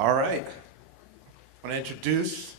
All right. I want to introduce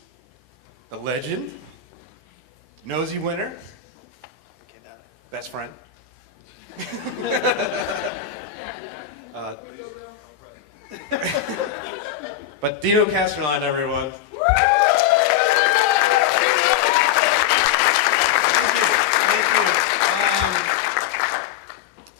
the legend, nosy winner, best friend. But Dino Casterline, everyone.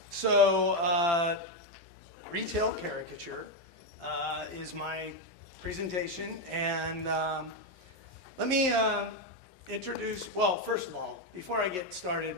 So, retail caricature is my presentation, and let me introduce, well, first of all, before I get started,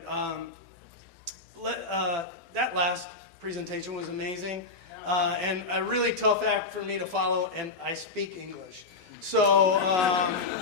that last presentation was amazing, and a really tough act for me to follow, and I speak English. So,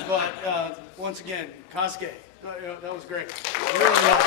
but once again, Kaske, that was great. Really was.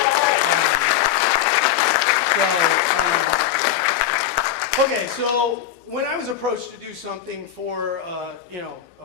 Okay, so when I was approached to do something for, a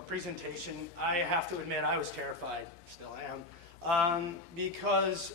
presentation, I have to admit I was terrified, still am, because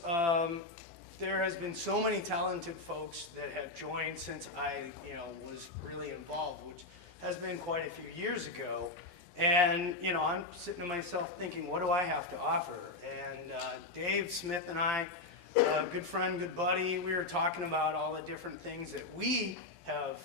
there has been so many talented folks that have joined since I, was really involved, which has been quite a few years ago. And, I'm sitting to myself thinking, what do I have to offer? And Dave Smith and I, good friend, good buddy, we were talking about all the different things that we have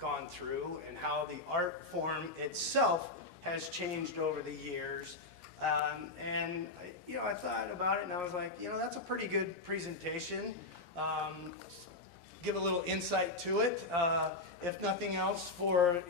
gone through and how the art form itself has changed over the years. And I thought about it and I was like, that's a pretty good presentation. Give a little insight to it, if nothing else for,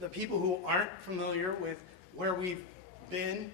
the people who aren't familiar with where we've been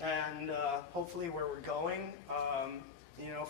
and hopefully where we're going.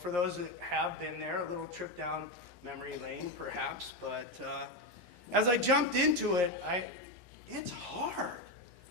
For those that have been there, a little trip down memory lane perhaps, but as I jumped into it, it's hard.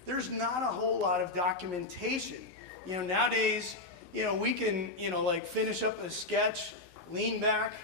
There's not a whole lot of documentation. Nowadays, we can, finish up a sketch, lean back,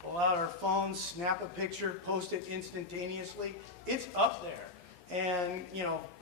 pull out our phones, snap a picture, post it instantaneously. It's up there. And,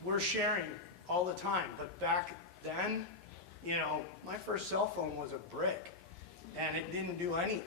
we're sharing all the time. But back then, my first cell phone was a brick. And it didn't do anything.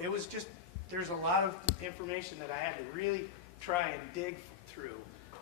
It was just, there's a lot of information that I had to really try and dig through.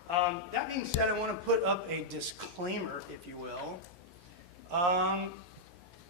That being said, I want to put up a disclaimer, if you will.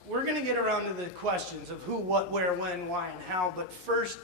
We're going to get around to the questions of who, what, where, when, why, and how. But first,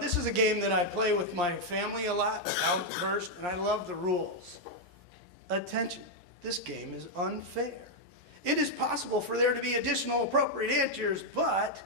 this is a game that I play with my family a lot, out first, and I love the rules. Attention, this game is unfair. It is possible for there to be additional appropriate answers, but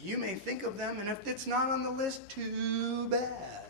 you may think of them, and if it's not on the list, too bad.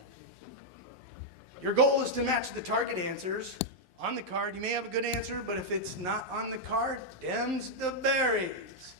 Your goal is to match the target answers. On the card, you may have a good answer, but if it's not on the card, them's the berries.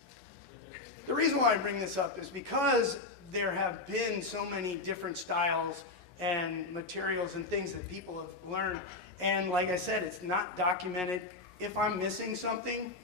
The reason why I bring this up is because there have been so many different styles and materials and things that people have learned, and like I said, it's not documented. If I'm missing something,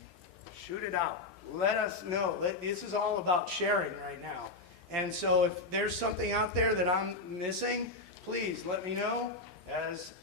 shoot it out. Let us know. This is all about sharing right now. And so if there's something out there that I'm missing, please let me know. As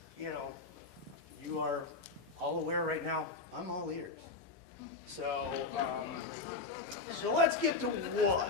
you are all aware right now, I'm all ears. So, so let's get to what?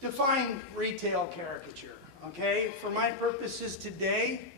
Define retail caricature, okay? For my purposes today,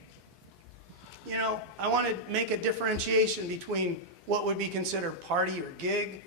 I want to make a differentiation between what would be considered party or gig,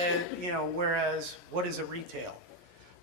and, whereas what is a retail?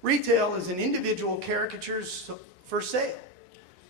Retail is an individual caricatures for sale,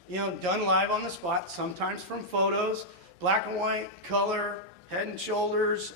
done live on the spot, sometimes from photos, black and white, color, head and shoulders,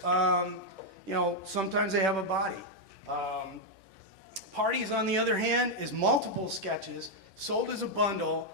sometimes they have a body. Parties, on the other hand, is multiple sketches sold as a bundle,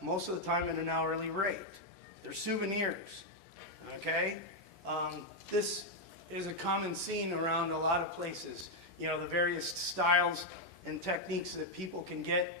most of the time at an hourly rate. They're souvenirs, okay? This is a common scene around a lot of places. The various styles and techniques that people can get,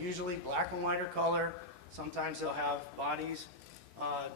usually black and white or color. Sometimes they'll have bodies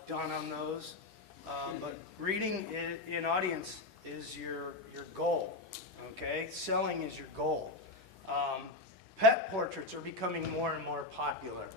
done on those. But reading in audience is your goal, okay? Selling is your goal. Pet portraits are becoming more and more popular.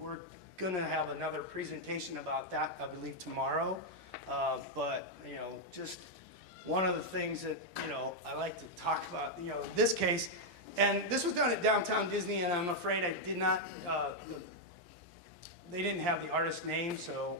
We're going to have another presentation about that, I believe, tomorrow. But, just one of the things that, I like to talk about, in this case, And this was done at Downtown Disney, and I'm afraid I did not, they didn't have the artist's name, so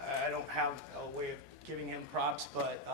I don't have a way of giving him props, but,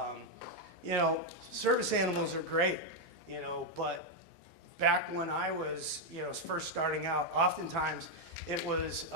you know, service animals are great, you know, but back when I was, you know, first starting out, oftentimes it was,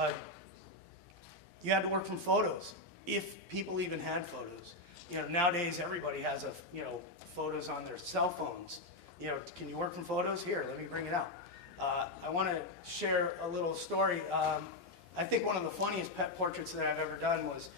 you had to work from photos, if people even had photos. You know, nowadays everybody has photos on their cell phones. You know, can you work from photos? Here, let me bring it out. I want to share a little story. I think one of the funniest pet portraits that I've ever done was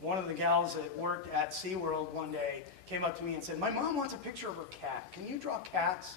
one of the gals that worked at SeaWorld one day came up to me and said, "My mom wants a picture of her cat. Can you draw cats?"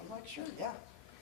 I'm like, "Sure, yeah."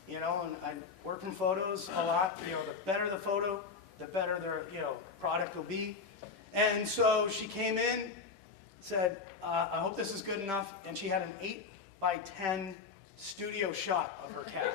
You know, and I work from photos a lot. You know, the better the photo, the better their, you know, product will be. And so she came in, said, "I hope this is good enough." And she had an 8x10 studio shot of her cat.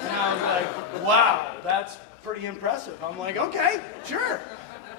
And I was like, "Wow, that's pretty impressive." I'm like, "Okay, sure."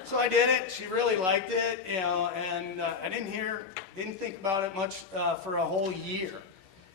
So I did it. She really liked it, you know, and I didn't think about it much for a whole year.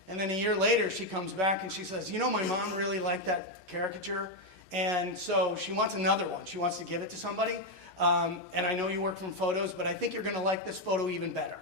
And then a year later, she comes back and she says, "You know, my mom really liked that caricature, and so she wants another one. She wants to give it to somebody. And I know you work from photos, but I think you're going to like this photo even better."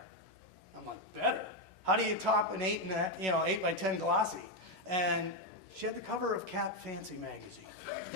I'm like, "Better? How do you top an 8x10 glossy?" And she had the cover of Cat Fancy magazine.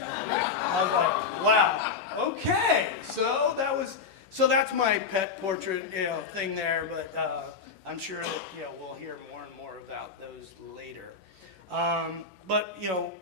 I was like, "Wow, okay." So that's my pet portrait, you know, thing there. But I'm sure that, you know, we'll hear more and more about those later. But you know,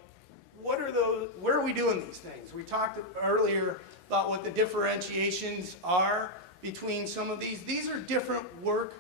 what are those? Where are we doing these things? We talked earlier about what the differentiations are between some of these. These are different work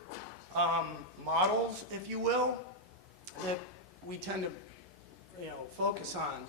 models, if you will, that we tend to, you know, focus on.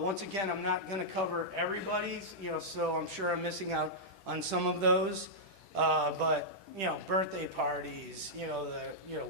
Once again, I'm not going to cover everybody's, you know, so I'm sure I'm missing out on some of those. But you know, birthday parties, you know,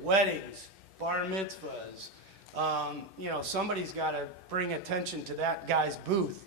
weddings, bar mitzvahs. You know, somebody's got to bring attention to that guy's booth.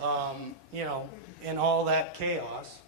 You know, in all that chaos.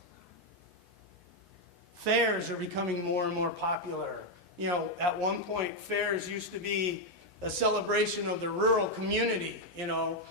Fairs are becoming more and more popular. You know, at one point, fairs used to be a celebration of the rural community. You know,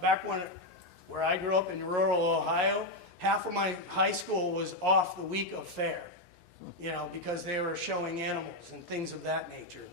back where I grew up in rural Ohio, half of my high school was off the week of fair. You know, because they were showing animals and things of that nature.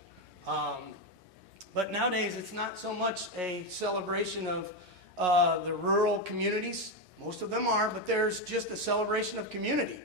But nowadays, it's not so much a celebration of the rural communities. Most of them are, but there's just a celebration of community,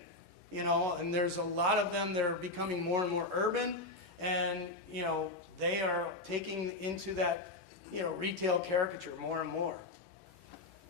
you know, and there's a lot of them that are becoming more and more urban, and, you know, they are taking into that, you know, retail caricature more and more.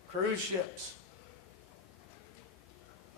Cruise ships.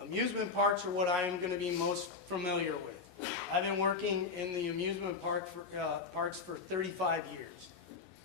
Amusement parks are what I am going to be most familiar with. I've been working in the amusement parks for 35 years,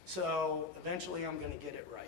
so eventually I'm going to get it right.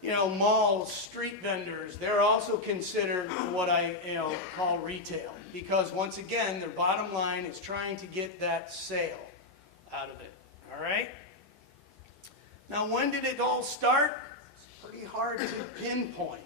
You know, malls, street vendors, they're also considered what I, you know, call retail, because once again, their bottom line is trying to get that sale out of it, all right? Now, when did it all start? It's pretty hard to pinpoint,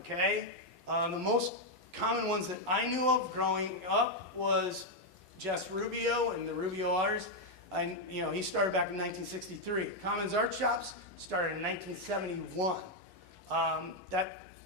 okay? The most common ones that I knew of growing up was Jess Rubio and the Rubio Artists. You know, he started back in 1963. Commons Art Shops started in 1971.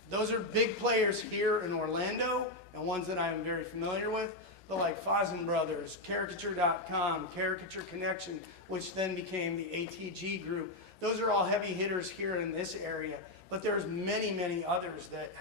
Those are big players here in Orlando, and ones that I am very familiar with. But like Fozen Brothers, Caricature.com, Caricature Connection, which then became the ATG group. Those are all heavy hitters here in this area. But there's many, many others that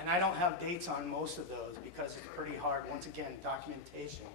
and I don't have dates on most of those because it's pretty hard, once again, documentation.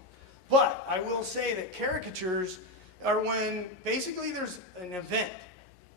But I will say that caricatures are when basically there's an event,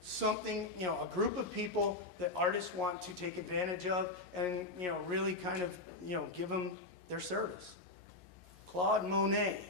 something, you know, a group of people that artists want to take advantage of and, you know, really kind of, you know, give them their service. Claude Monet,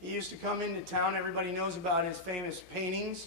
he used to come into town. Everybody knows about his famous paintings.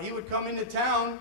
He would come into town,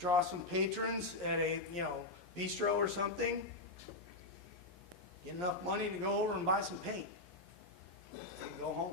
draw some patrons at a, you know, bistro or something, get enough money to go over and buy some paint, and go home.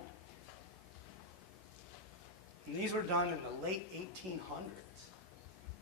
And these were done in the late 1800s.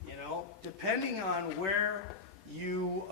You know, depending on where you,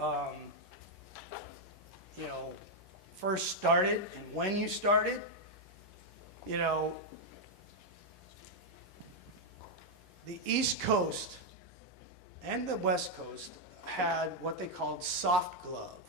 you know, first started and when you started, you know, the East Coast and the West Coast had what they called soft glove,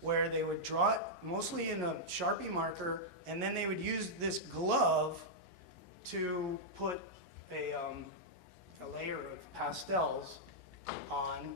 where they would draw it mostly in a Sharpie marker, and then they would use this glove to put a layer of pastels on,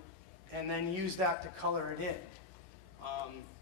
and then use that to color it in.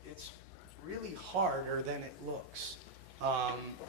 It's really harder than it looks.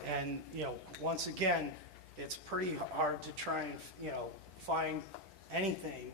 And, you know, once again, it's pretty hard to try and, you know, find anything.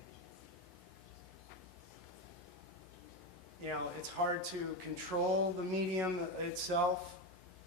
You know, it's hard to control the medium itself.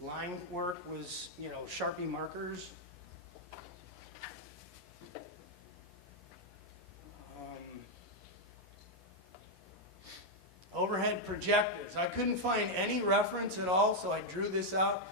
Line work was, you know, Sharpie markers. Overhead projectors. I couldn't find any reference at all, so I drew this out.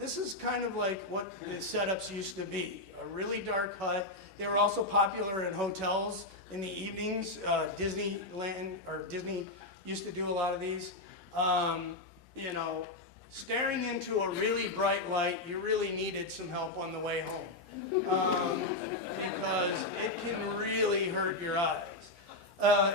This is kind of like what the setups used to be. A really dark hut. They were also popular in hotels in the evenings. Disneyland, or Disney used to do a lot of these. You know, staring into a really bright light, you really needed some help on the way home. Because it can really hurt your eyes.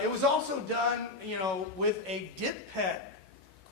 It was also done, you know, with a dip pen,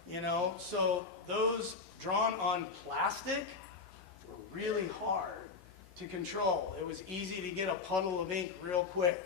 you know, so those drawn on plastic were really hard to control. It was easy to get a puddle of ink real quick,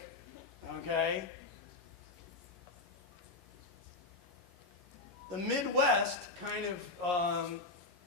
okay? The Midwest kind of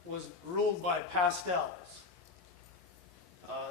was ruled by pastels.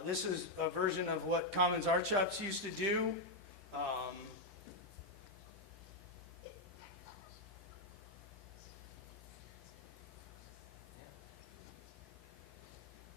This is a version of what Commons Art Shops used to do.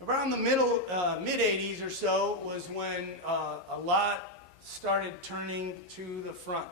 Around the mid-'80s or so was when a lot started turning to the front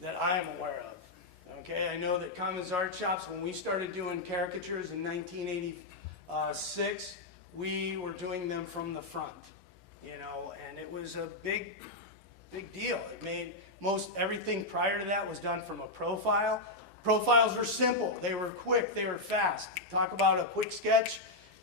that I am aware of. Okay, I know that Commons Art Shops, when we started doing caricatures in 1986, we were doing them from the front, you know, and it was a big deal. It made most everything prior to that was done from a profile. Profiles were simple, they were quick, they were fast. Talk about a quick sketch.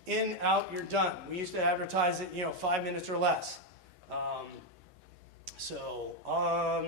In, out, you're done. We used to advertise it, you know, 5 minutes or less.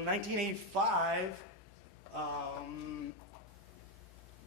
1985,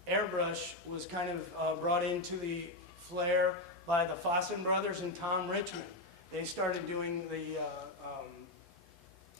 airbrush was kind of brought into the flare by the Fossen brothers and Tom Richmond. They started doing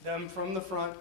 them from the front.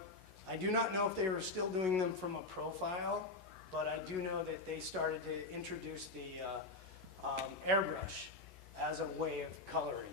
I do not know if they were still doing them from a profile, but I do know that they started to introduce the airbrush as a way of coloring.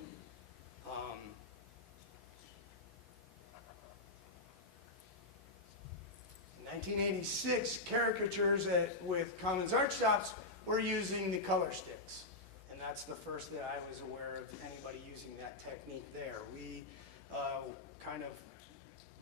1986, caricatures with Commons Art Shops were using the color sticks. And that's the first that I was aware of anybody using that technique there. We kind of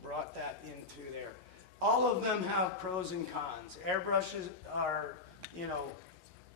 brought that into there. All of them have pros and cons. Airbrushes are, you know,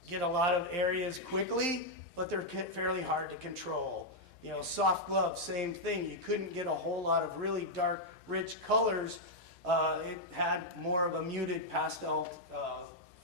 get a lot of areas quickly, but they're fairly hard to control. You know, soft gloves, same thing. You couldn't get a whole lot of really dark, rich colors. It had more of a muted pastel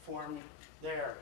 form there.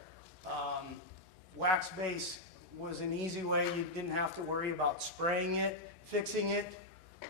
Wax base was an easy way. You didn't have to worry about spraying it, fixing it,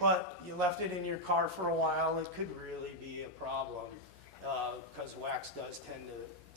but you left it in your car for a while. It could really be a problem because wax does tend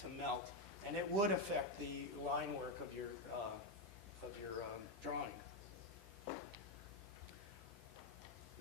to melt. And it would affect the line work of your drawing.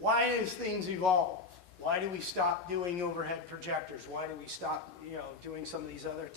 Why does things evolve? Why do we stop doing overhead projectors? Why do we stop, you know, doing some of these other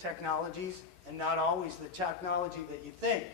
technologies, and not always the technology that you think?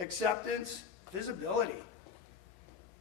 Acceptance, visibility.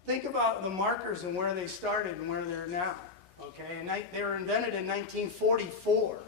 Think about the markers and where they started and where they're now. Okay, and they were invented in 1944.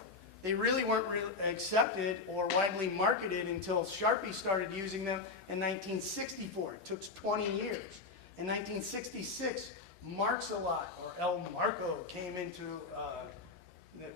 They really weren't accepted or widely marketed until Sharpie started using them in 1964. It took 20 years. In 1966, Marks-a-Lot, or El Marco, came into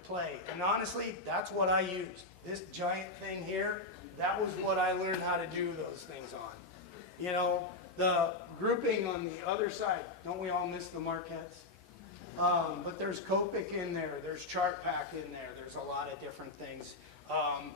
play. And honestly, that's what I used. This giant thing here, that was what I learned how to do those things on. You know, the grouping on the other side, don't we all miss the Marquettes? But there's Copic in there, there's Chart Pack in there, there's a lot of different things.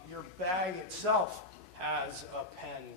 Your bag itself has a pen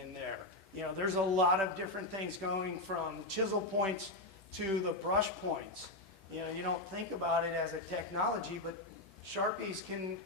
in there. You know, there's a lot of different things going from chisel points to the brush points. You know, you don't think about it as a technology, but Sharpies can,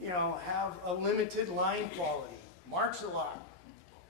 you know, have a limited line quality. Marks a lot.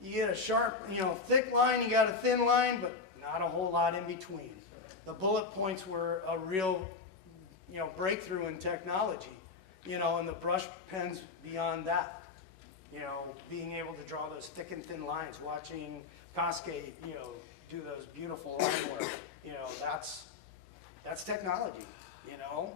You get a sharp, you know, thick line, you got a thin line, but not a whole lot in between. The bullet points were a real, you know, breakthrough in technology, you know, and the brush pens beyond that. You know, being able to draw those thick and thin lines, watching Cascade, you know, do those beautiful line work, you know, that's technology, you know.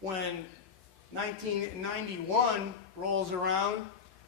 When 1991 rolls around,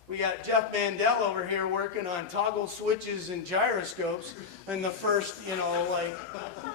we got Jeff Mandel over here working on toggle switches and gyroscopes in the first, you know, like,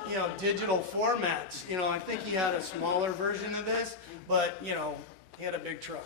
you know, digital formats. You know, I think he had a smaller version of this, but, you know, he had a big truck.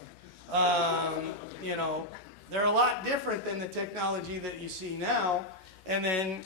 You know, they're a lot different than the technology that you see now. And then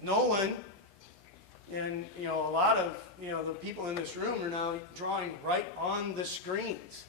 Nolan and, you know, a lot of, you know, the people in this room are now drawing right on the screens.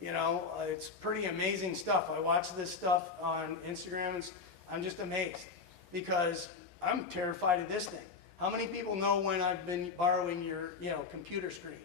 You know, it's pretty amazing stuff. I watch this stuff on Instagram and I'm just amazed because I'm terrified of this thing. How many people know when I've been borrowing your, you know, computer screen?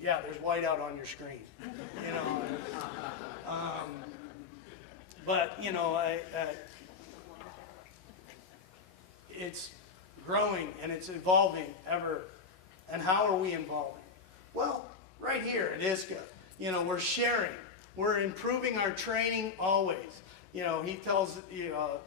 Yeah, there's whiteout on your screen, you know. But, you know, it's growing and it's evolving ever. And how are we evolving? Well, right here at ISCA, you know, we're sharing. We're improving our training always. You know, he tells, you know,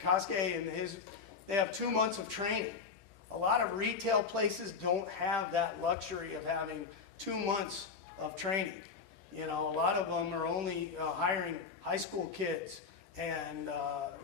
Cascade and they have 2 months of training. A lot of retail places don't have that luxury of having 2 months of training. You know, a lot of them are only hiring high school kids and,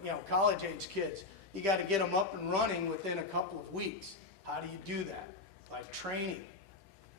you know, college age kids. You got to get them up and running within a couple of weeks. How do you do that? By training,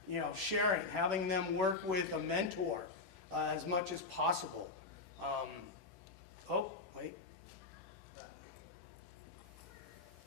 you know, sharing, having them work with a mentor as much as possible. Oh, wait.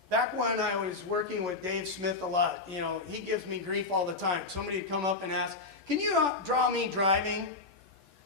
Back when I was working with Dave Smith a lot, you know, he gives me grief all the time. Somebody would come up and ask, can you draw me driving,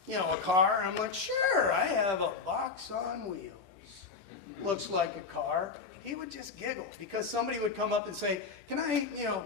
you know, a car? I'm like, sure, I have a box on wheels. Looks like a car. He would just giggle because somebody would come up and say, can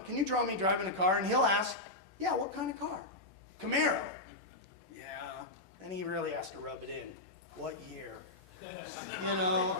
you draw me driving a car? And he'll ask, yeah, what kind of car? Camaro. Yeah. And he really has to rub it in. What year? You know,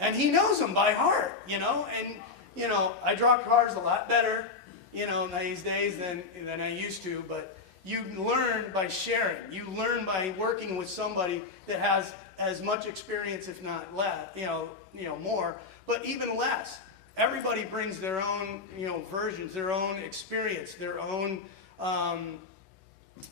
and he knows them by heart, you know, and, you know, I draw cars a lot better, you know, these days than I used to, but you learn by sharing. You learn by working with somebody that has as much experience, if not less, you know, more, but even less. Everybody brings their own, you know, versions, their own experience, their own,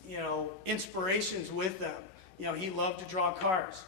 you know, inspirations with them. You know, he loved to draw cars,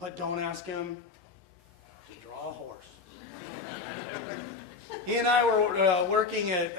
but don't ask him to draw a horse. He and I were working at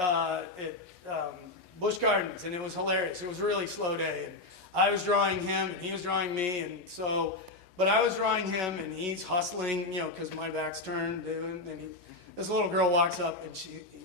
Busch Gardens, and it was hilarious. It was a really slow day, and I was drawing him, and he was drawing me, and so, but I was drawing him, and he's hustling, you know, because my back's turned, and this little girl walks up, and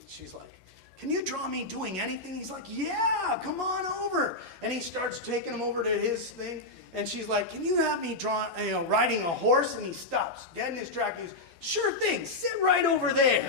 she's like, can you draw me doing anything? He's like, yeah, come on over. And he starts taking him over to his thing, and she's like, can you have me draw, you know, riding a horse? And he stops, dead in his track. He goes, sure thing, sit right over there.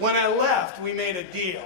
When I left, we made a deal.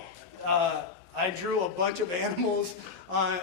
I drew a bunch of animals,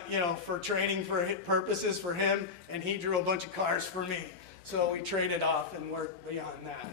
you know, for training purposes for him, and he drew a bunch of cars for me. So we traded off and worked beyond that.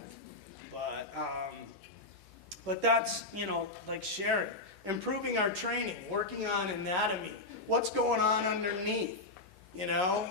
But that's, you know, like sharing, improving our training, working on anatomy, what's going on underneath, you know?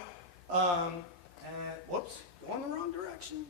Whoops, going the wrong direction.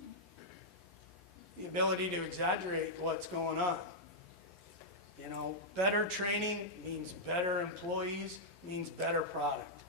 The ability to exaggerate what's going on. You know, better training means better employees, means better product.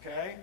Okay?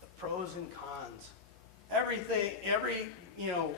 The pros and cons. Everything, every, you know,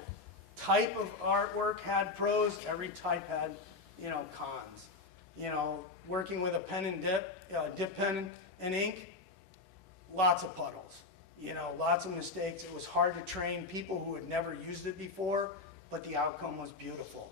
type of artwork had pros, every type had, you know, cons. You know, working with a pen and dip pen and ink, lots of puddles. You know, lots of mistakes. It was hard to train people who had never used it before, but the outcome was beautiful,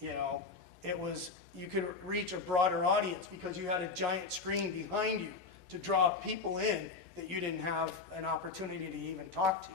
you know. you could reach a broader audience because you had a giant screen behind you to draw people in that you didn't have an opportunity to even talk to.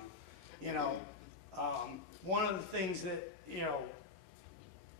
One of the things that,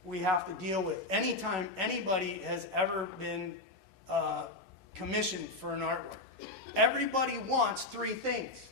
we have to deal with, anytime anybody has ever been commissioned for an artwork, everybody wants three things.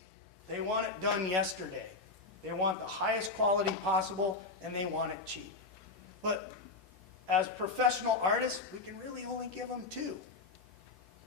They want it done yesterday. They want the highest quality possible, and they want it cheap. But as professional artists, we can really only give them two.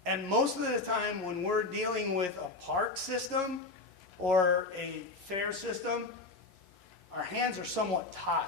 And most of the time when we're dealing with a park system or a fair system, our hands are somewhat tied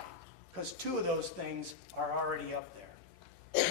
because two of those things are already up there.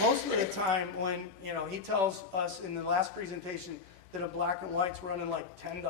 Most of the time when, he tells us in the last presentation that a black and white's running like $10,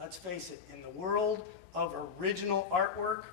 let's face it, in the world of original artwork,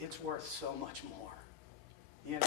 it's worth so much more. We're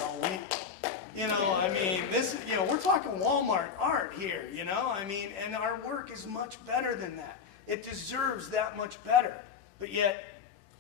talking Walmart art here, and our work is much better than that. It deserves that much better. But yet,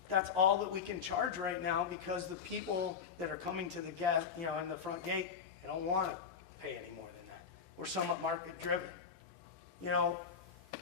that's all that we can charge right now because the people that are coming to the gate, in the front gate, they don't want to pay any more than that. We're somewhat market driven.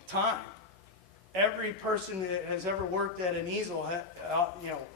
Time. Every person that has ever worked at an easel,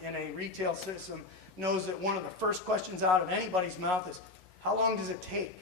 in a retail system, knows that one of the first questions out of anybody's mouth is, how long does it take?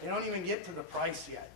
They don't even get to the price yet,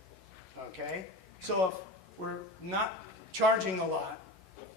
okay? So if we're not charging a lot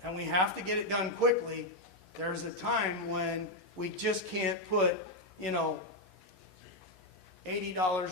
and we have to get it done quickly, there's a time when we just can't put, $80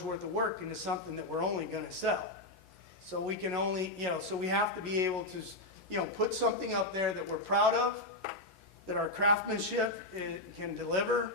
worth of work into something that we're only going to sell. So we can only, so we have to be able to, put something up there that we're proud of, that our craftsmanship can deliver,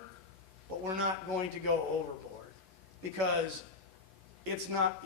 but we're not going to go overboard because it's not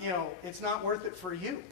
worth it for you.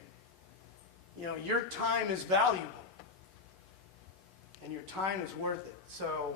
Your time is valuable and your time is worth it. So,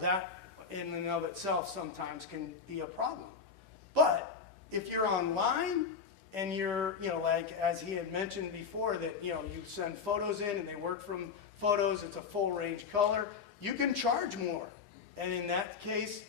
that in and of itself sometimes can be a problem. But if you're online and you're, like as he had mentioned before, that, you send photos in and they work from photos, it's a full range color, you can charge more. And in that case,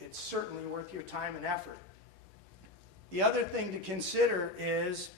it's certainly worth your time and effort. The other thing to consider is,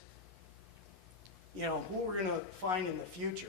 who we're going to find in the future.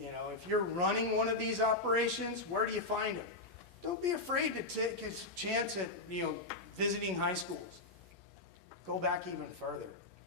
If you're running one of these operations, where do you find them? Don't be afraid to take a chance at, visiting high schools. Go back even further.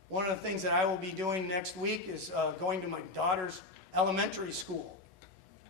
One of the things that I will be doing next week is going to my daughter's elementary school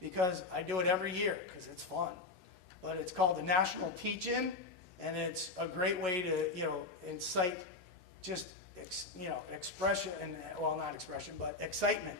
because I do it every year because it's fun. But it's called the National Teach-In, and it's a great way to, incite just, expression, and well, not expression, but excitement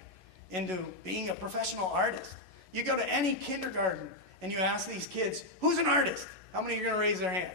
into being a professional artist. You go to any kindergarten and you ask these kids, who's an artist? How many are going to raise their hand?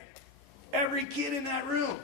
Every kid in that room.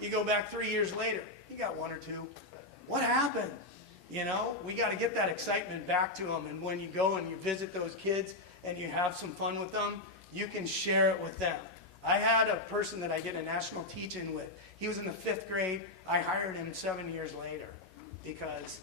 You go back 3 years later, you got one or two. What happened? We got to get that excitement back to them. And when you go and you visit those kids and you have some fun with them, you can share it with them. I had a person that I did a national teach-in with. He was in the 5th grade. I hired him 7 years later because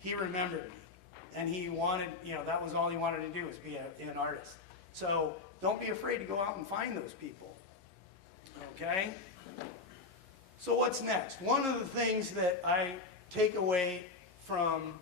he remembered me. And he wanted, that was all he wanted to do was be an artist. So don't be afraid to go out and find those people. Okay? So what's next? One of the things that I take away from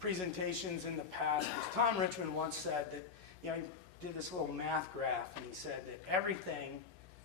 presentations in the past was Tom Richmond once said that, he did this little math graph, and he said that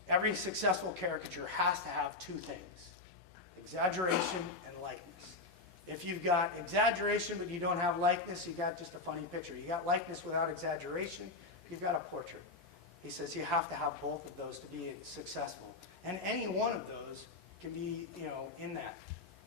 every successful caricature has to have two things: exaggeration and likeness. If you've got exaggeration but you don't have likeness, you got just a funny picture. You got likeness without exaggeration, you've got a portrait. He says you have to have both of those to be successful. And any one of those can be, in that.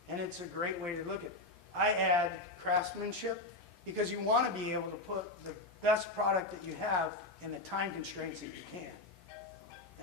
And it's a great way to look at it. I add craftsmanship because you want to be able to put the best product that you have in the time constraints that you can.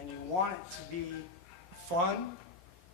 And you want it to be fun.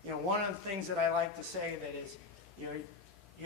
One of the things that I like to say that is, you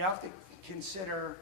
have to consider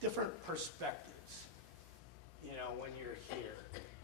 different perspectives, when you're here.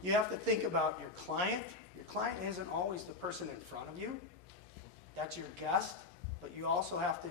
You have to think about your client. Your client isn't always the person in front of you. That's your guest. But you also have to,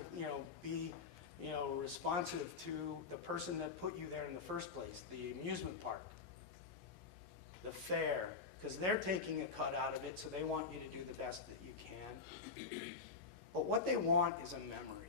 be responsive to the person that put you there in the first place, the amusement park, the fair, because they're taking a cut out of it, so they want you to do the best that you can. But what they want is a memory.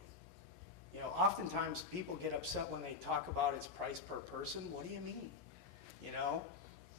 Oftentimes people get upset when they talk about its price per person. What do you mean?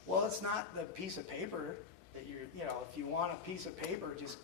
Well, it's not the piece of paper that if you want a piece of paper, just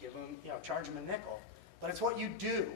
give them, charge them a nickel. But it's what you do.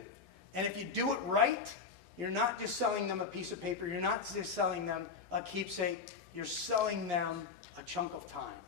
And if you do it right, you're not just selling them a piece of paper. You're not just selling them a keepsake. You're selling them a chunk of time.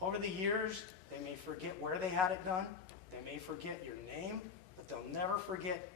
Over the years, they may forget where they had it done. They may forget your name, but they'll never forget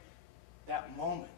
that moment.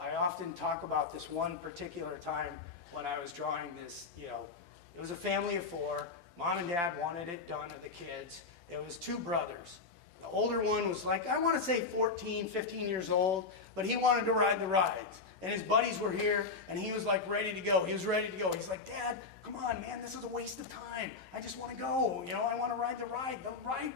I often talk about this one particular time when I was drawing this, it was a family of 4. Mom and Dad wanted it done to the kids. It was 2 brothers. The older one was like, I want to say 14, 15 years old, but he wanted to ride the rides. And his buddies were here, and he was like ready to go. He was ready to go. He's like, Dad, come on, man, this is a waste of time. I just want to go. I want to ride the ride.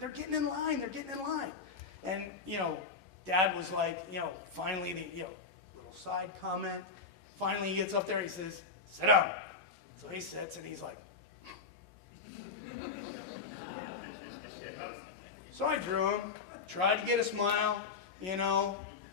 They're getting in line. They're getting in line. And, Dad was like, finally, little side comment. Finally, he gets up there, he says, sit down. So he sits, and he's like, so I drew him, tried to get a smile,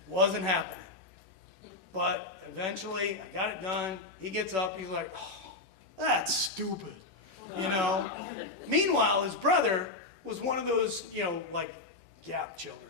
wasn't happening. But eventually, I got it done. He gets up, he's like, oh, that's stupid, Meanwhile, his brother was one of those, like gap children,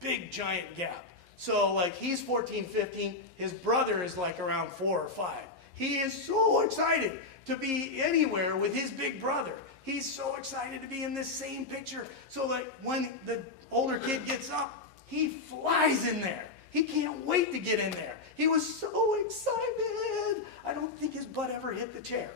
big giant gap. So like he's 14, 15, his brother is like around 4 or 5. He is so excited to be anywhere with his big brother. He's so excited to be in this same picture. So like when the older kid gets up, he flies in there. He can't wait to get in there. He was so excited. I don't think his butt ever hit the chair.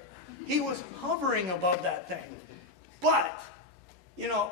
He was hovering above that thing. But,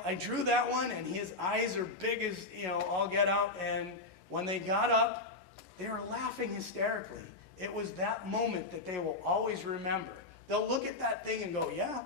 I drew that one, and his eyes are big as, all get out. And when they got up, they were laughing hysterically. It was that moment that they will always remember. They'll look at that thing and go, yeah,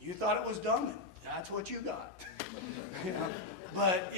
you thought it was dumb, and that's what you got. But,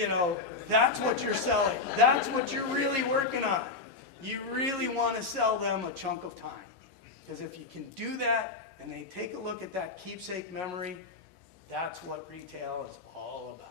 that's what you're selling. That's what you're really working on. You really want to sell them a chunk of time. Because if you can do that, and they take a look at that keepsake memory, that's what retail is all about.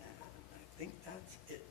And I think that's it.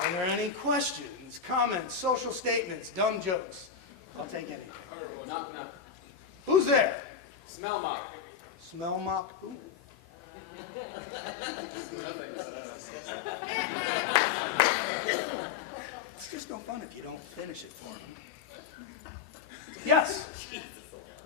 Are there any questions, comments, social statements, dumb jokes? I'll take anything. Knock, knock. Who's there? Smell mop. Smell mop? Ooh. It's just no fun if you don't finish it for them. Yes?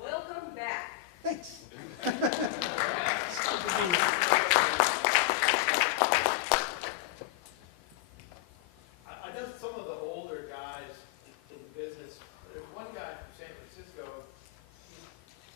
Welcome back. Thanks. I know some of the older guys in the business. There's one guy from San Francisco, he's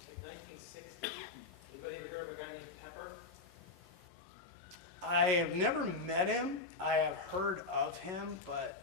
like 1960. Anybody ever heard of a guy named Pepper? I have never met him. I have heard of him, but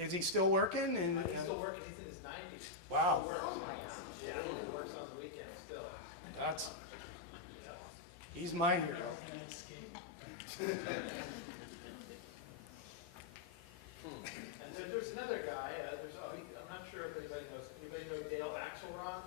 is he still working? He's still working. He's in his 90s. Wow. He works. Yeah, he works on the weekends still. He's my hero. And there's another guy. I'm not sure if anybody knows. Anybody know Dale Axelrod?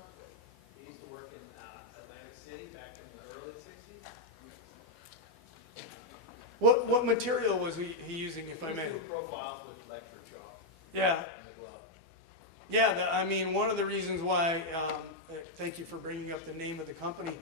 He used to work in Atlantic City back in the early 60s. What material was he using, if I may? He was doing profiles with lecture chalk Yeah. and the glove. Yeah, one of the reasons why, thank you for bringing up the name of the company,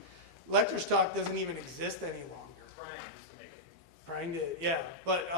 Lecture Stock doesn't even exist any longer. Frank used to make it. Trying to, yeah, but,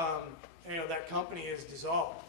that company is dissolved.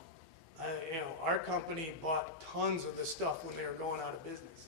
Our company bought tons of the stuff when they were going out of business,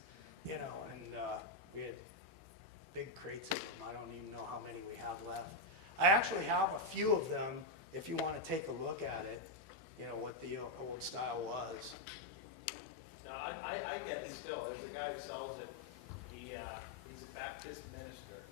and we had big crates of them. I don't even know how many we have left. I actually have a few of them, if you want to take a look at it, what the old style was. No, I get it still. There's a guy who sells it. He's a Baptist minister.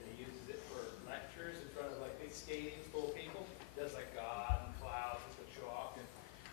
And he uses it for lectures in front of like big stadiums full of people. He does like God and clouds with the chalk. And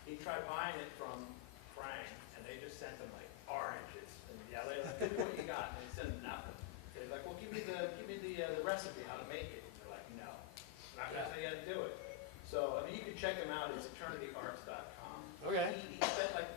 he tried buying it from Frank, and they just sent him like oranges. And yeah, they like, give me what you got, and they sent him nothing. They're like, well, give me the recipe, how to make it. And they're like, no, I'm not gonna tell you how to do it. So, I mean, you can check him out, it's eternityarts.com. Okay. He spent like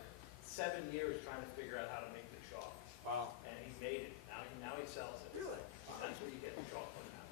7 years trying to figure out how to make the chalk, Wow. and he made it. Now he sells it. Really? That's where you get the chalk from now.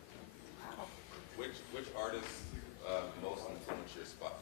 Which artist most influenced your style?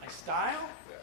My style? Yeah.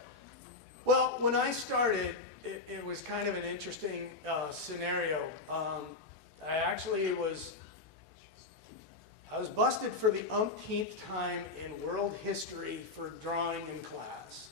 Well, when I started, it was kind of an interesting scenario. I was busted for the umpteenth time in world history for drawing in class.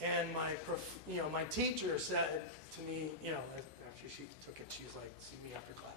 And my teacher said to me, after she took it, she was like, see me after class.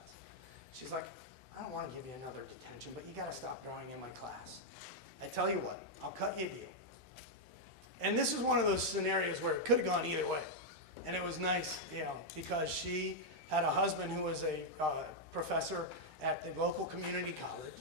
She's like, I don't want to give you another detention, but you got to stop drawing in my class. I tell you what, I'll cut you a deal. And this is one of those scenarios where it could have gone either way. And it was nice, because she had a husband who was a professor at the local community college.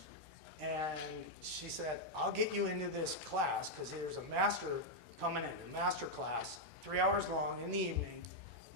And she said, I'll get you into this class because there's a master coming in, a master class, 3 hours long in the evening.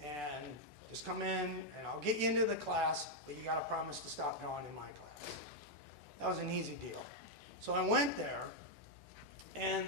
And just come in and I'll get you into the class, but you got to promise to stop drawing in my class. That was an easy deal. So I went there, and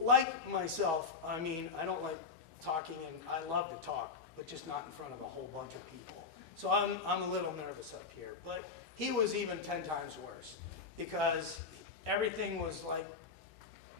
like myself, I mean, I don't like talking, and I love to talk, but just not in front of a whole bunch of people. So I'm a little nervous up here, but he was even 10 times worse because everything was like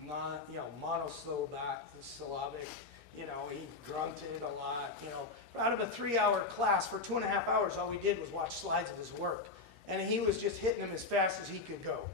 not, monosyllabic. He grunted a lot. Out of a 3-hour class, for 2.5 hours, all we did was watch slides of his work, and he was just hitting them as fast as he could go.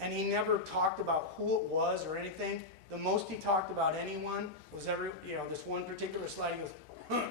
And he never talked about who it was or anything. The most he talked about anyone was this one particular slide. He goes, huh,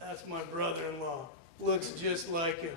that's my brother-in-law. Looks just like him.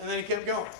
And then he kept going.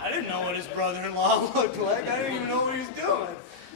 I didn't know what his brother-in-law looked like. I didn't even know what he was doing.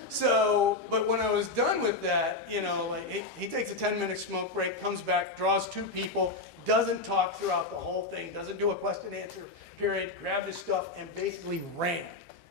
So, but when I was done with that, he takes a 10-minute smoke break, comes back, draws 2 people, doesn't talk throughout the whole thing, doesn't do a question-answer period, grabbed his stuff, and basically ran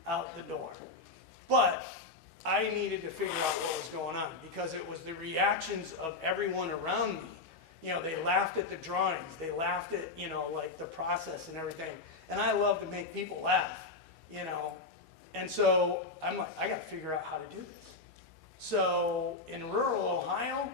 out the door. But I needed to figure out what was going on because it was the reactions of everyone around me. They laughed at the drawings. They laughed at, the process and everything. And I love to make people laugh, And so I'm like, I got to figure out how to do this. So in rural Ohio,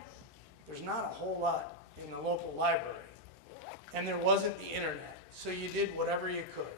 there's not a whole lot in the local library. And there wasn't the internet. So you did whatever you could.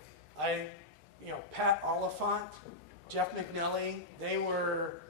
Pat Oliphant, Jeff McNelly, they were,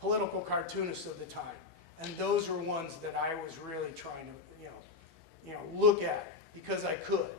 political cartoonists of the time. And those were ones that I was really trying to, look at because I could.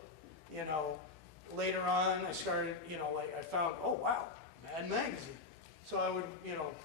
Later on, I started, I found, oh, wow, Mad Magazine. So I would,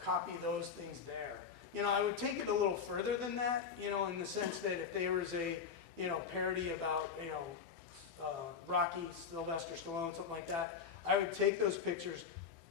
copy those things there. I would take it a little further than that, in the sense that if there was a, parody about, Rocky, Sylvester Stallone, something like that, I would take those pictures,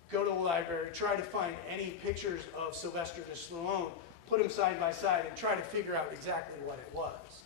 go to the library, try to find any pictures of Sylvester Stallone, put them side by side, and try to figure out exactly what it was.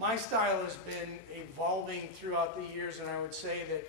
My style has been evolving throughout the years, and I would say that,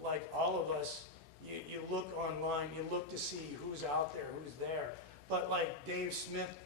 like all of us, you look online, you look to see who's out there, who's there. But like Dave Smith,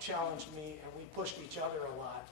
challenged me, and we pushed each other a lot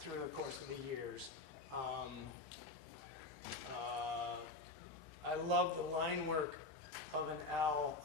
through the course of the years. I love the line work of an Al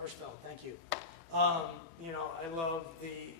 Hirschfeld, thank you. I love the,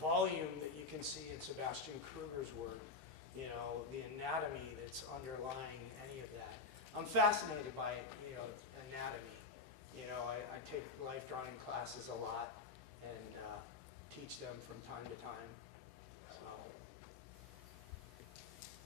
volume that you can see in Sebastian Kruger's work, the anatomy that's underlying any of that. I'm fascinated by, anatomy. I take life drawing classes a lot and teach them from time to time. So,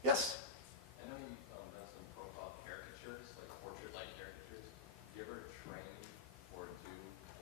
yes? I know you have some profile caricatures, like portrait-like caricatures. Do you ever train or do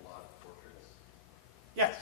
a lot of portraits? Yes.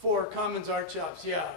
For Commons Art Shops, yeah.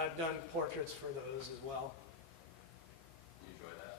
I've done portraits for those as well. You enjoy that?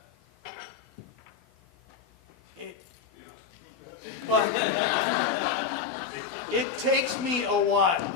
But it takes me a while.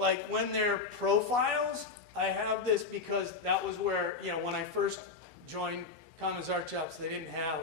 Like when they're profiles, I have this because that was where, when I first joined Commons Art Shops, they didn't have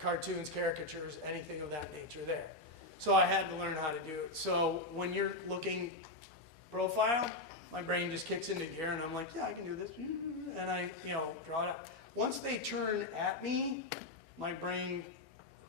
cartoons, caricatures, anything of that nature there. So I had to learn how to do it. So when you're looking profile, my brain just kicks into gear and I'm like, yeah, I can do this. And I, draw it out. Once they turn at me, my brain,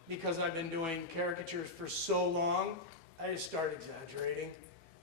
because I've been doing caricatures for so long, I just start exaggerating.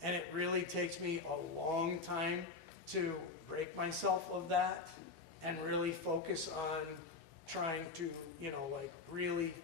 And it really takes me a long time to break myself of that and really focus on trying to, really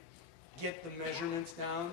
get the measurements down.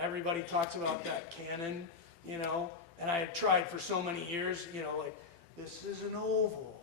Everybody talks about that Canon, and I had tried for so many years, like, this is an oval.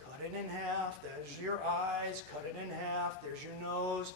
Cut it in half, there's your eyes, cut it in half, there's your nose.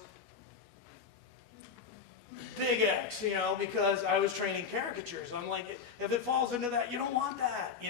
Big X, because I was training caricatures. I'm like, if it falls into that, you don't want that,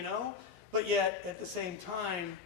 But yet, at the same time,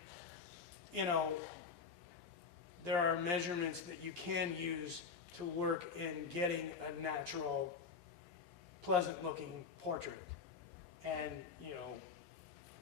there are measurements that you can use to work in getting a natural, pleasant-looking portrait. And,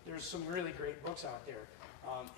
there's some really great books out there.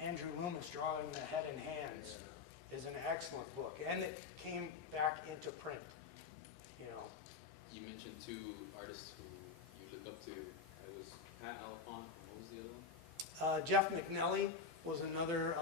Andrew Loomis, Drawing the Head and Hands, is an excellent book. And it came back into print, You mentioned two artists who you look up to. It was Pat Alphonse, and what was the other one? Jeff McNelly was another,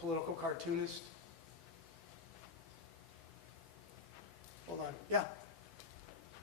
political cartoonist. Hold on. Yeah.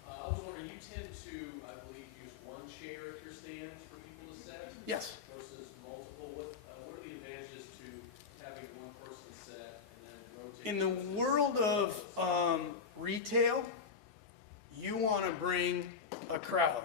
I was wondering, you tend to, I believe, use one chair at your stands for people to sit Yes. versus multiple. What are the advantages to having one person set and then rotating? In the world of retail, you want to bring a crowd.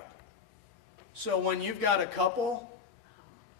So when you've got a couple,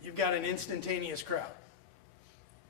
you've got an instantaneous crowd.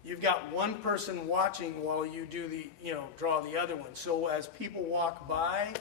You've got one person watching while you do draw the other one. So as people walk by,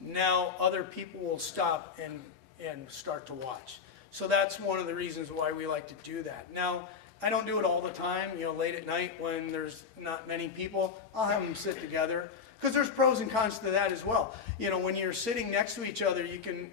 now other people will stop and start to watch. So that's one of the reasons why we like to do that. Now, I don't do it all the time, late at night when there's not many people, I'll have them sit together. Because there's pros and cons to that as well. When you're sitting next to each other, you can,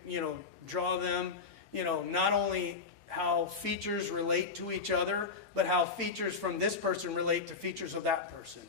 draw them, not only how features relate to each other, but how features from this person relate to features of that person.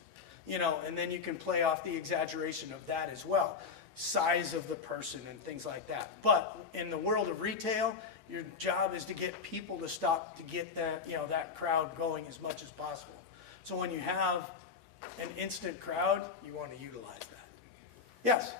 And then you can play off the exaggeration of that as well. Size of the person and things like that. But in the world of retail, your job is to get people to stop to get that, that crowd going as much as possible. So when you have an instant crowd, you want to utilize that. Yes?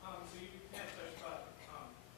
So you can't touch about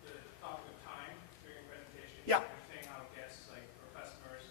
the topic of time during your presentation. Yeah. You're saying how guests, like, or customers,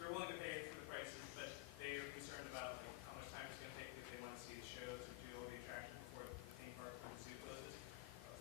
they're willing to pay for the prices, but they are concerned about how much time it's going to take if they want to see the shows or do all the attractions before the theme park or the zoo closes.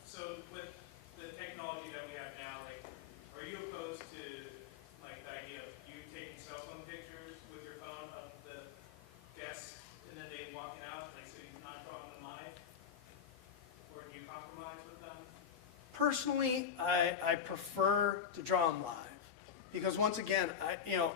So with the technology that we have now, are you opposed to the idea of you taking cell phone pictures with your phone of the guests and then they walking out, so you're not drawing them live? Or do you compromise with them? Personally, I prefer to draw them live. Because once again,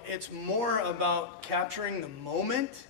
it's more about capturing the moment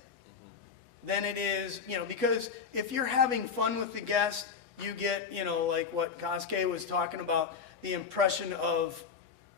than it is, because if you're having fun with the guest, you get, like what Kosuke was talking about, the impression of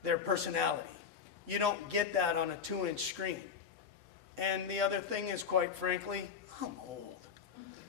their personality. You don't get that on a 2-inch screen. And the other thing is, quite frankly, I'm old.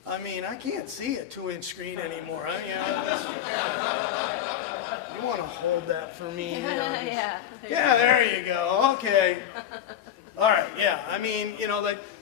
I mean, I can't see a 2-inch screen anymore. You want to hold that for me? Yeah. Yeah, there you go. Okay. All right. Yeah. I mean,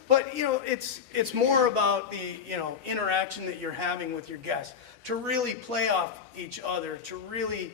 but it's more about the interaction that you're having with your guests to really play off each other, to really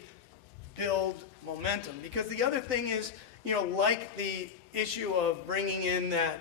build momentum. Because the other thing is, like the issue of bringing in that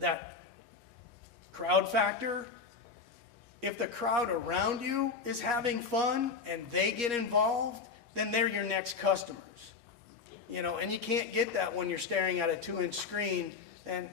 that crowd factor. If the crowd around you is having fun and they get involved, then they're your next customers. And you can't get that when you're staring at a 2-inch screen and,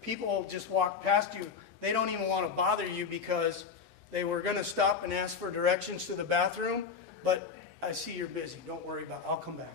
people just walk past you. They don't even want to bother you because they were going to stop and ask for directions to the bathroom, but I see you're busy. Don't worry about it. I'll come back.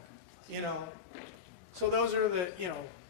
So those are the,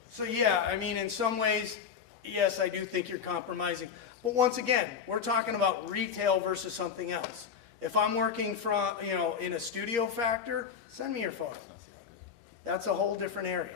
so yeah, I mean, in some ways, yes, I do think you're compromising. But once again, we're talking about retail versus something else. If I'm working from, in a studio factor, send me your photo. That's a whole different area.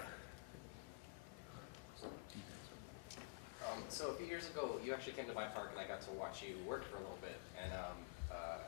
years ago, you actually came to my park and I got to watch you work for a little bit. And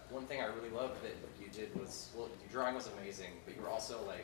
one thing I really loved that you did was, well, your drawing was amazing, but you were also like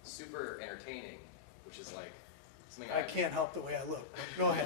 super entertaining, which is like something I can't help the way I look. Go ahead.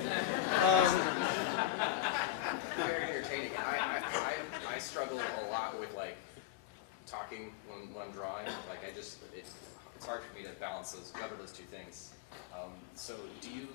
Very entertaining. I struggle a lot with like talking when I'm drawing. Like it's hard for me to balance juggle those two things. So do you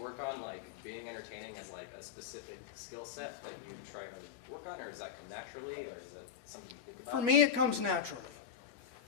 work on like being entertaining as like a specific skill set that you try to work on, or does that come naturally, or is it something you think about? For me, it comes naturally.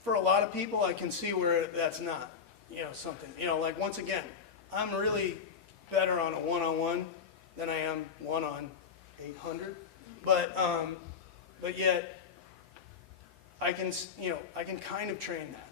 For a lot of people, I can see where that's not, something. Like once again, I'm really better on a one-on-one than I am one on 800. But yet, I can kind of train that,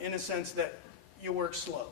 in a sense that you work slow.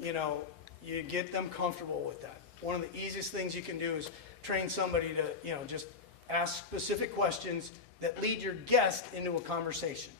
You get them comfortable with that. One of the easiest things you can do is train somebody to, just ask specific questions that lead your guest into a conversation.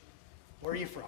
Where are you from?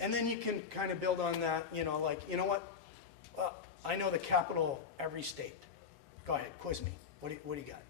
And then you can kind of build on that, like, you know what? I know the capital of every state. Go ahead, quiz me. What do you got?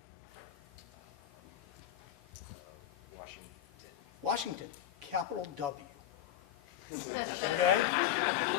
Washington, capital W. Okay?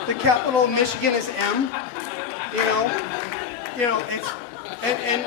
The capital of Michigan is M. It's and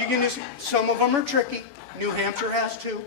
you can just, some of them are tricky. New Hampshire has two.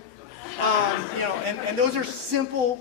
And those are simple,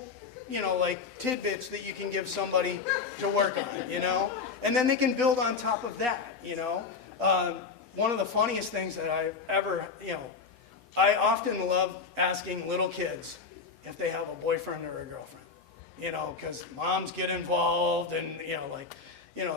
like tidbits that you can give somebody to work on, and then they can build on top of that, One of the funniest things that I've ever, I often love asking little kids if they have a boyfriend or a girlfriend, because moms get involved and,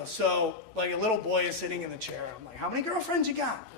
so like a little boy is sitting in the chair. I'm like, how many girlfriends you got?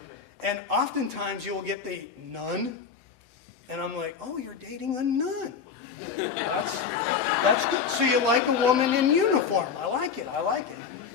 And oftentimes you'll get the none. And I'm like, oh, you're dating a nun. That's good. So you like a woman in uniform. I like it.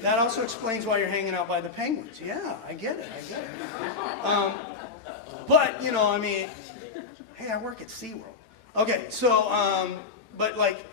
That also explains why you're hanging out by the penguins. Yeah, I get it. But, hey, I work at SeaWorld. Okay, so, but like,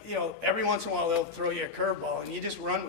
every once in a while they'll throw you a curveball and you just run,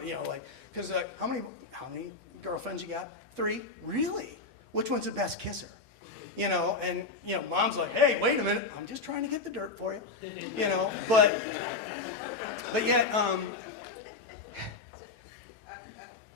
because how many girlfriends you got? 3? Really? Which one's the best kisser? And mom's like, hey, wait a minute, I'm just trying to get the dirt for you, but yet,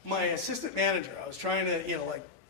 my assistant manager, I was trying to,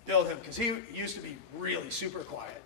build him, because he used to be really super quiet,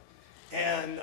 and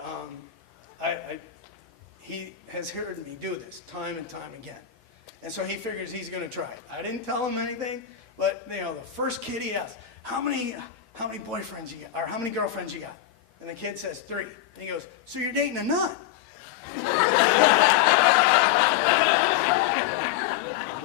he has heard me do this time and time again, and so he figures he's going to try it. I didn't tell him anything, but the first kid he asked, how many boyfriends you got, or how many girlfriends you got? And the kid says 3. And he goes, so you're dating a nun?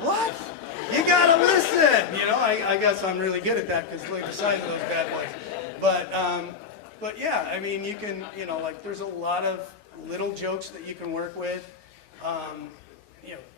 What? You gotta listen. I guess I'm really good at that because look at the size of those bad boys. But yeah, you can, there's a lot of little jokes that you can work with.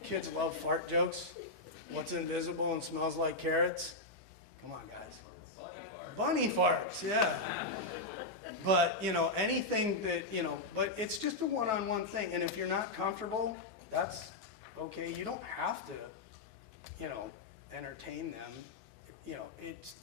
Kids love fart jokes. What's invisible and smells like carrots? Come on, guys. Bunny farts, yeah. But, anything that, but it's just a one-on-one thing. And if you're not comfortable, that's okay. You don't have to, entertain them. It's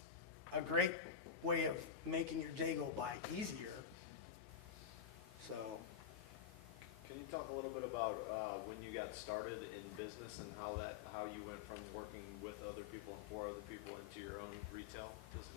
a great way of making your day go by easier. So. Can you talk a little bit about when you got started in business and how you went from working with other people and for other people into your own retail business?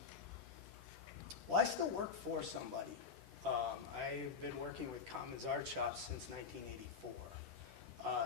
Well, I still work for somebody. I've been working with Commons Art Shops since 1984.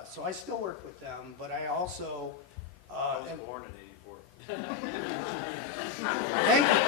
So I still work with them, but I also... I was born in 84. Thank you.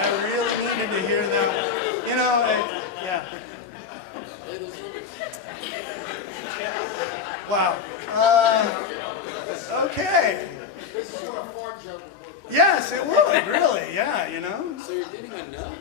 I really needed to hear that. Yeah. Wow. Okay. Yes, it would, really, yeah, So you're dating a nun?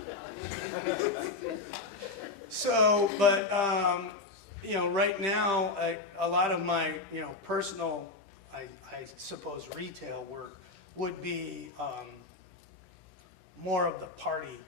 So, but, right now, a lot of my, personal, I suppose, retail work would be more of the party,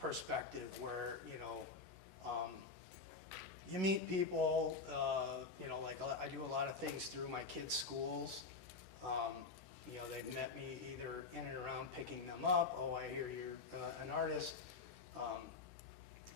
perspective where, you meet people, like I do a lot of things through my kids' schools. they've met me either in and around picking them up. Oh, I hear you're an artist.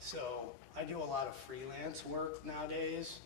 So I do a lot of freelance work nowadays.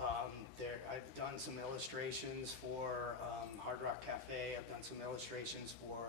I've done some illustrations for Hard Rock Cafe. I've done some illustrations for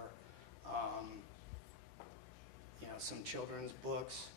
some children's books,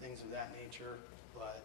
things of that nature. But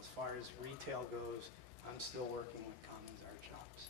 as far as retail goes, I'm still working with Commons Art Shops.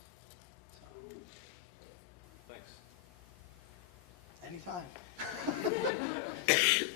So, Thanks. anytime.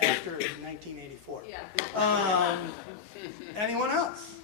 After 1984. Yeah. Anyone else?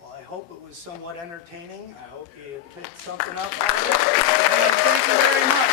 Well, I hope it was somewhat entertaining. I hope you picked something up out of it. And thank you very much.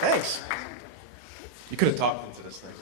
Thanks. You could have talked into this thing.